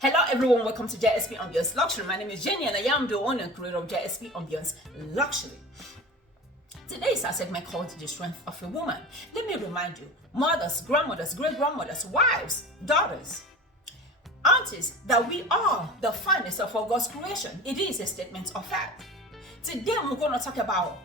Hello everyone, welcome to JSP Ambience Luxury. My name is Jenny and I am the owner and creator of JSP Ambience Luxury. Today is our segment called The Strength of a Woman. Let me remind you, mothers, grandmothers, great-grandmothers, wives, daughters, aunties, that we are the finest of all God's creation. It is a statement of fact. Today we're going to talk about,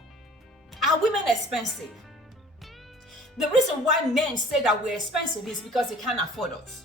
are women expensive? The reason why men say that we're expensive is because they can't afford us.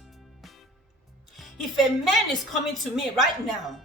If a man is coming to me right now,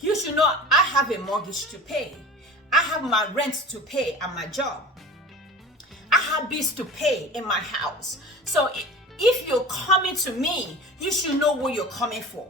you should know I have a mortgage to pay. I have my rent to pay at my job. I have bills to pay in my house. So if you're coming to me, you should know what you're coming for.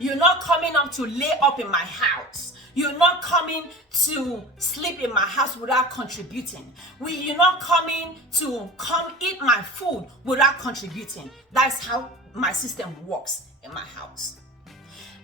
You're not coming up to lay up in my house. You're not coming to sleep in my house without contributing. You're not coming to come eat my food without contributing. That's how my system works in my house.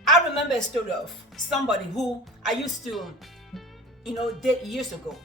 I remember a story of somebody who I used to, date years ago.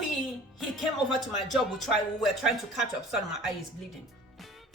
He came over to my job. We were trying to catch up. Sorry, my eye is bleeding.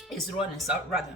It's running, so rather.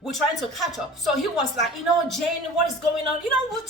We're trying to catch up. So he was like, Jane, what is going on? We're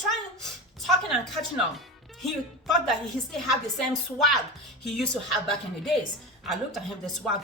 talking and catching up. He thought that he still had the same swag he used to have back in the days. I looked at him, the swag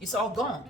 it's all gone.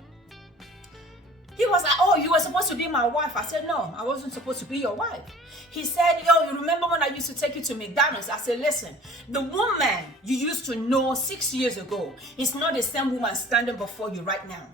He was like, oh, you were supposed to be my wife. I said, no, I wasn't supposed to be your wife. He said, you remember when I used to take you to McDonald's? I said, listen, the woman you used to know 6 years ago is not the same woman standing before you right now.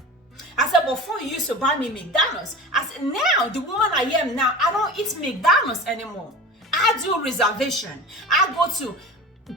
I said, before you used to buy me McDonald's. I said, now, the woman I am now, I don't eat McDonald's anymore. I do reservation. I go to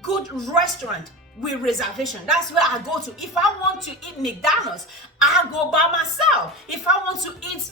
good restaurant with reservation. That's where I go to. If I want to eat McDonald's, I go by myself. If I want to eat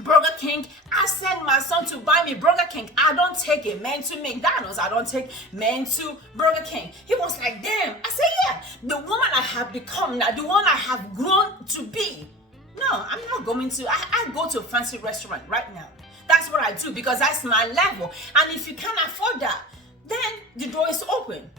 Burger King, I send my son to buy me Burger King. I don't take a man to McDonald's. I don't take men to Burger King. He was like, damn. I said, yeah, the woman I have become now, the one I have grown to be. No, I'm not going to. I go to a fancy restaurant right now. That's what I do because that's my level. And if you can't afford that, then the door is open.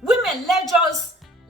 Women,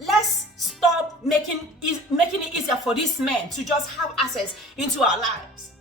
let's stop making it easier for these men to just have access into our lives.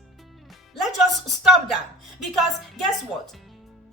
Let's just stop that. Because guess what?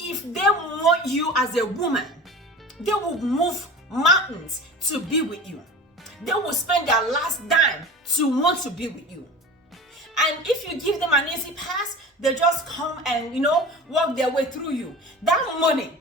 If they want you as a woman, they will move mountains to be with you. They will spend their last dime to want to be with you. And if you give them an easy pass, they just come and, walk their way through you. That money,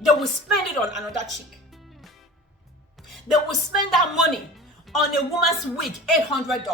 they will spend it on another chick. They will spend that money on a woman's wig, $800,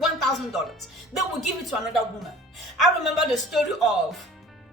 $1,000. They will give it to another woman. I remember the story of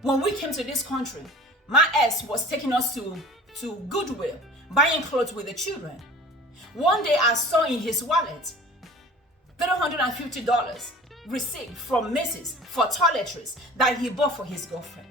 when we came to this country, my ex was taking us to Goodwill, buying clothes with the children. One day I saw in his wallet $350 received from Macy's for toiletries that he bought for his girlfriend.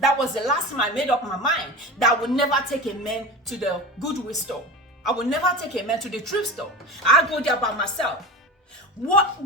That was the last time I made up my mind that I would never take a man to the Goodwill store. I will never take a man to the thrift store. I go there by myself. What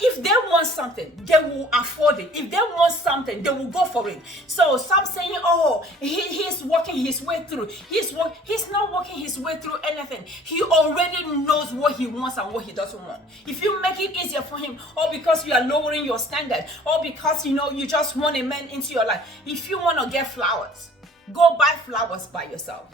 if they want something, they will afford it. If they want something, they will go for it. So stop saying, oh, he's working his way through. He's not working his way through anything. He already knows what he wants and what he doesn't want. If you make it easier for him, or because you are lowering your standard, or because you just want a man into your life, if you want to get flowers, go buy flowers by yourself.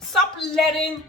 Stop letting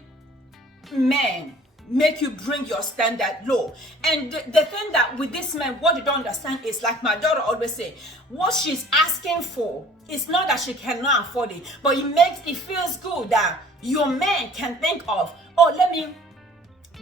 men make you bring your standard low. And the thing that with this man, what you don't understand is, like my daughter always say, what she's asking for is not that she cannot afford it, but it feels good that your man can think of, oh, let me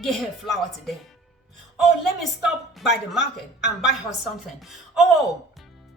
get her a flower today. Oh, let me stop by the market and buy her something. Oh,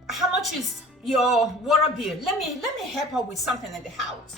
how much is your water bill? Let me help her with something in the house.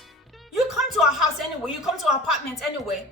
You come to our house anyway. You come to our apartment anyway.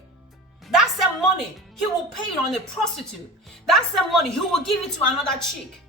That same money, he will pay it on a prostitute. That same money, he will give it to another chick.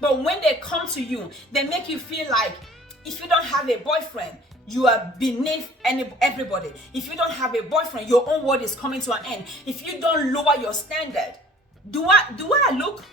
But when they come to you, they make you feel like if you don't have a boyfriend, you are beneath everybody. If you don't have a boyfriend, your own world is coming to an end. If you don't lower your standard, do I look?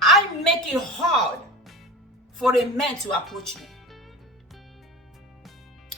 I make it hard for a man to approach me.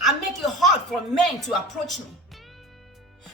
I make it hard for men to approach me.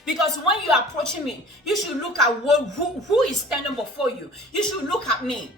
Because when you are approaching me, you should look at who is standing before you. You should look at me.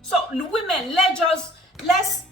So women, let's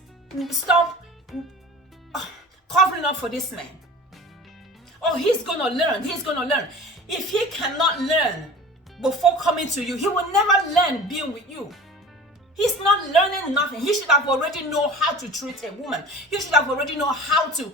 stop covering up for this man. Oh, he's gonna learn. He's gonna learn. If he cannot learn before coming to you, he will never learn being with you. He's not learning nothing. He should have already know how to treat a woman. He should have already know how to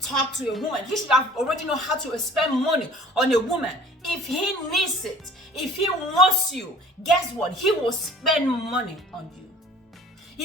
talk to a woman. He should have already know how to spend money on a woman. If he needs it, if he wants you, guess what? He will spend money on you.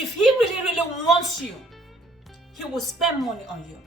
If he really, really wants you, he will spend money on you.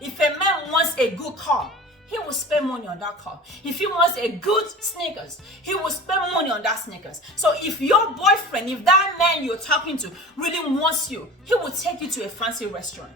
If a man wants a good car, he will spend money on that car. If he wants a good sneakers, he will spend money on that sneakers. So if your boyfriend, if that man you're talking to really wants you, he will take you to a fancy restaurant.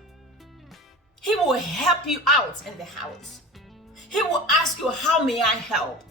He will help you out in the house. He will ask you, how may I help?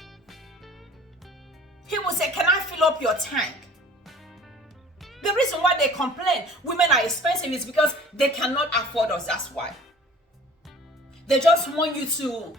He will say, can I fill up your tank? The reason why they complain women are expensive is because they cannot afford us. That's why. They just want you to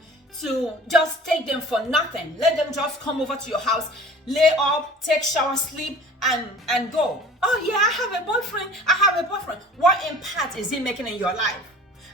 just take them for nothing. Let them just come over to your house, lay up, take shower, sleep, and go. Oh yeah, I have a boyfriend. I have a boyfriend. What impact is he making in your life?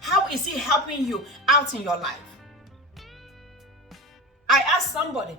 How is he helping you out in your life? I asked somebody,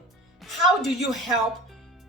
how do you help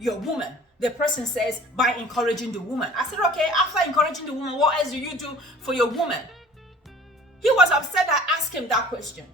your woman? The person says, by encouraging the woman. I said, okay, after encouraging the woman, what else do you do for your woman? He was upset I asked him that question.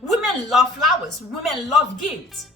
Women love flowers. Women love gifts.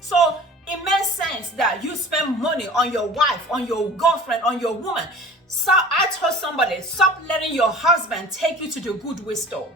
So it makes sense that you spend money on your wife, on your girlfriend, on your woman. So I told somebody, stop letting your husband take you to the Goodwill store.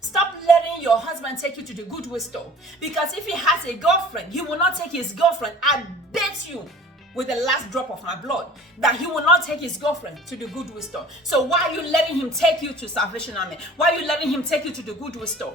Stop letting your husband take you to the Goodwill store. Because if he has a girlfriend, he will not take his girlfriend. I bet you with the last drop of my blood that he will not take his girlfriend to the Goodwill store. So why are you letting him take you to Salvation Army? Why are you letting him take you to the Goodwill store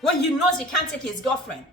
when he knows he can't take his girlfriend?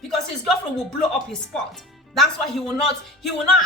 Because his girlfriend will blow up his spot. That's why he will not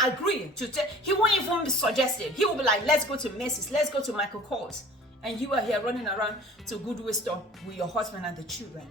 agree to take. He won't even suggest it. He will be like, let's go to Macy's, let's go to Michael Kors. And you are here running around to Goodwill store with your husband and the children.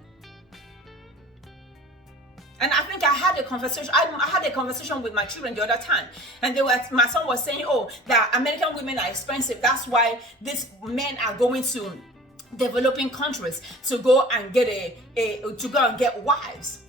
And I think I had a conversation. I had a conversation with my children the other time, and my son was saying, "Oh, that American women are expensive. That's why these men are going to developing countries to go and get wives."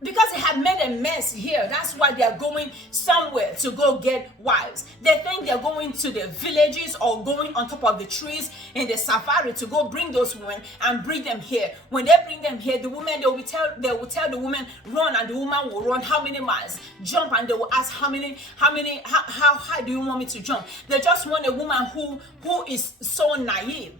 Because they have made a mess here. That's why they are going somewhere to go get wives. They think they're going to the villages or going on top of the trees in the safari to go bring those women and bring them here. When they bring them here, the women, they will tell the woman, run, and the woman will run how many miles, jump, and they will ask how high do you want me to jump? They just want a woman who is so naive.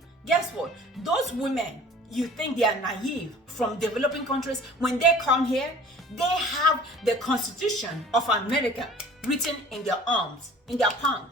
Guess what? Those women, you think they are naive from developing countries, when they come here, they have the Constitution of America written in their arms, in their palm.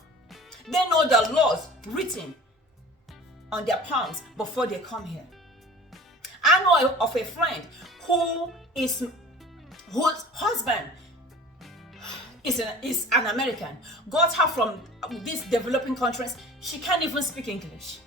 They know the laws written on their palms before they come here. I know of a friend whose husband is an American, got her from these developing countries. She can't even speak English.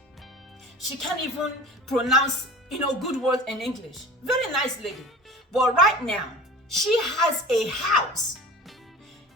She can't even pronounce good words in English. Very nice lady. But right now, she has a house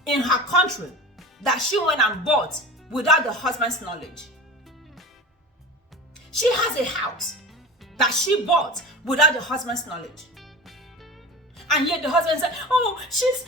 in her country that she went and bought without the husband's knowledge. She has a house that she bought without the husband's knowledge. And yet the husband said, oh, she's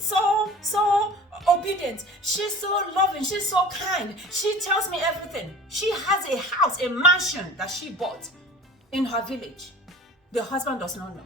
so obedient. She's so loving. She's so kind. She tells me everything. She has a house, a mansion that she bought in her village. The husband does not know.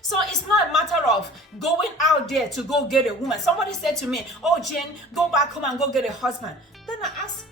So it's not a matter of going out there to go get a woman. Somebody said to me, oh, Jane, go back home and go get a husband. Then I asked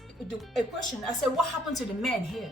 a question. I said, what happened to the men here?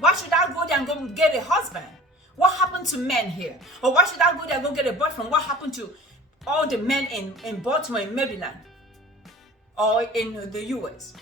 Why should I go there and go get a husband? What happened to men here? Or why should I go there and go get a boyfriend? What happened to all the men in Baltimore, in Maryland, or in the US?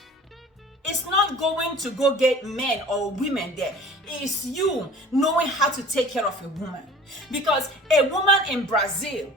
It's not going to go get men or women there. It's you knowing how to take care of a woman. Because a woman in Brazil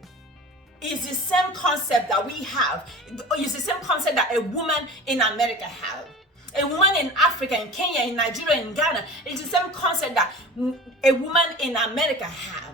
is the same concept that we have. It's the same concept that a woman in America have. A woman in Africa, in Kenya, in Nigeria, in Ghana, it's the same concept that a woman in America have.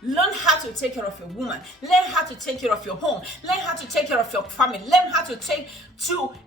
Learn how to take care of your woman. Learn how to take care of your home. Learn how to take care of your family. Learn how to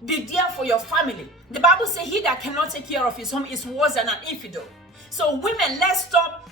be there for your family. The Bible says he that cannot take care of his home is worse than an infidel. So women, let's stop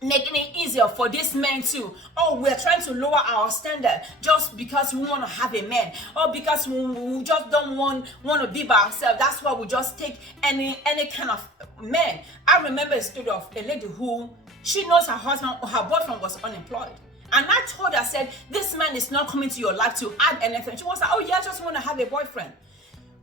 making it easier for these men too. Oh, we're trying to lower our standard just because we want to have a man, or because we just don't want to be by ourselves. That's why we just take any kind of man. I remember a story of a lady who, she knows her boyfriend was unemployed. And I told her, I said, this man is not coming to your life to add anything. She was like, oh yeah, I just want to have a boyfriend.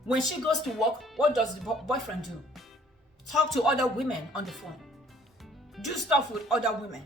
When she goes to work, what does the boyfriend do? Talk to other women on the phone. Do stuff with other women.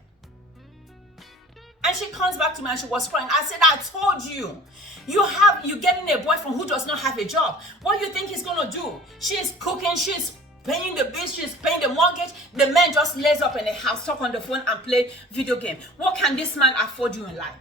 And she comes back to me and she was crying. I said, I told you, you're getting a boyfriend who does not have a job. What do you think he's gonna do? She's cooking, she's paying the bills, she's paying the mortgage. The man just lays up in the house, talk on the phone and play video game. What can this man afford you in life?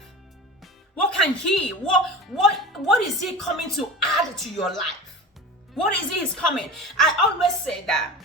What can he, what is he coming to add to your life? What is he is coming? I always say that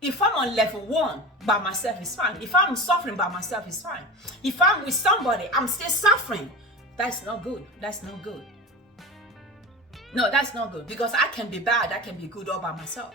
if I'm on level 1 by myself, it's fine. If I'm suffering by myself, it's fine. If I'm with somebody, I'm still suffering. That's not good. That's not good. No, that's not good, because I can be bad, I can be good all by myself.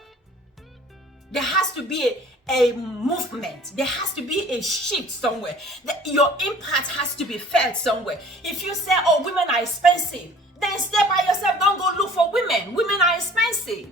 There has to be a movement. There has to be a shift somewhere. Your impact has to be felt somewhere. If you say, oh, women are expensive, then stay by yourself. Don't go look for women. Women are expensive.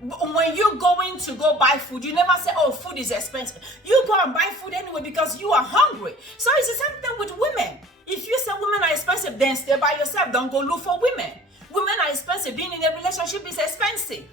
When you're going to go buy food, you never say, oh, food is expensive. You go and buy food anyway because you are hungry. So it's the same thing with women. If you say women are expensive, then stay by yourself. Don't go look for women. Women are expensive. Being in a relationship is expensive.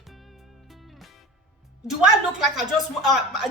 Do I look like I just,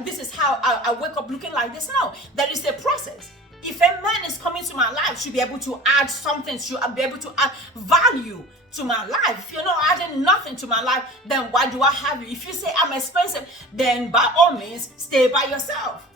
this is how I wake up looking like this? No, there is a process. If a man is coming to my life, should be able to add something, should be able to add value to my life. If you're not adding nothing to my life, then why do I have you? If you say I'm expensive, then by all means, stay by yourself.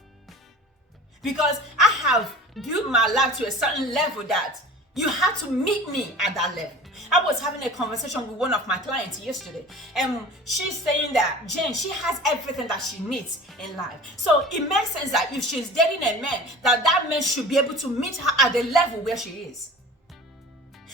Because I have built my life to a certain level that you have to meet me at that level. I was having a conversation with one of my clients yesterday, and she's saying that Jane, she has everything that she needs in life. So it makes sense that if she's dating a man, that man should be able to meet her at the level where she is.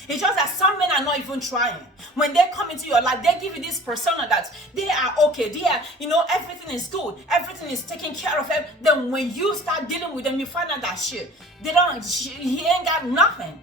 It's just that some men are not even trying. When they come into your life, they give you this persona that they are okay, they are, everything is good, everything is taken care of. Then when you start dealing with them, you find out that shit, he ain't got nothing.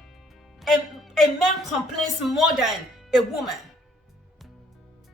A man complains more than a woman.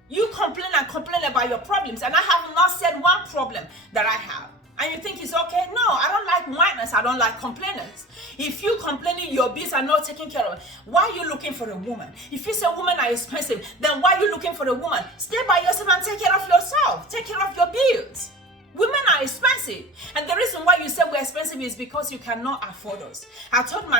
You complain and complain about your problems, and I have not said one problem that I have. And you think it's okay? No, I don't like whiners. I don't like complainers. If you complaining your bills are not taken care of, why are you looking for a woman? If you say women are expensive, then why are you looking for a woman? Stay by yourself and take care of yourself. Take care of your bills. Women are expensive, and the reason why you say we're expensive is because you cannot afford us. I told my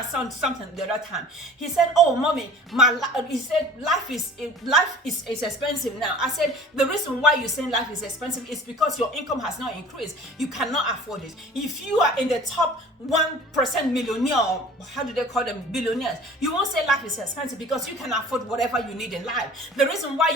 son something the other time. He said, "Oh, mommy, he said life is expensive now." I said, "The reason why you're saying life is expensive is because your income has not increased. You cannot afford it. If you are in the top 1% millionaire, or how do they call them, billionaires, you won't say life is expensive because you can afford whatever you need in life. The reason why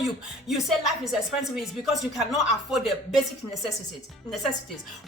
you say life is expensive is because you cannot afford the basic necessities.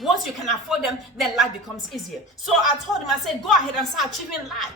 Once you can afford them, then life becomes easier." So I told him, I said, go ahead and start achieving life.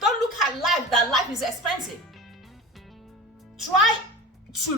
Don't look at life that life is expensive. Try to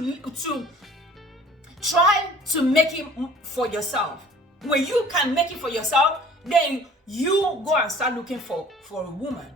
make it for yourself. When you can make it for yourself, then you go and start looking for a woman.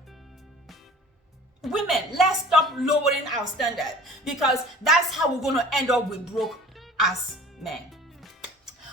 Women, let's stop lowering our standard, because that's how we're going to end up with broke as men.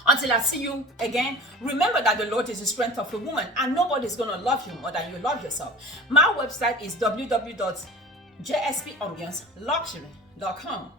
Until I see you again, remember that the Lord is the strength of a woman, and nobody's going to love you more than you love yourself. My website is www.jspambienceluxury.com.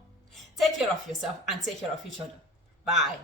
Take care of yourself and take care of each other. Bye.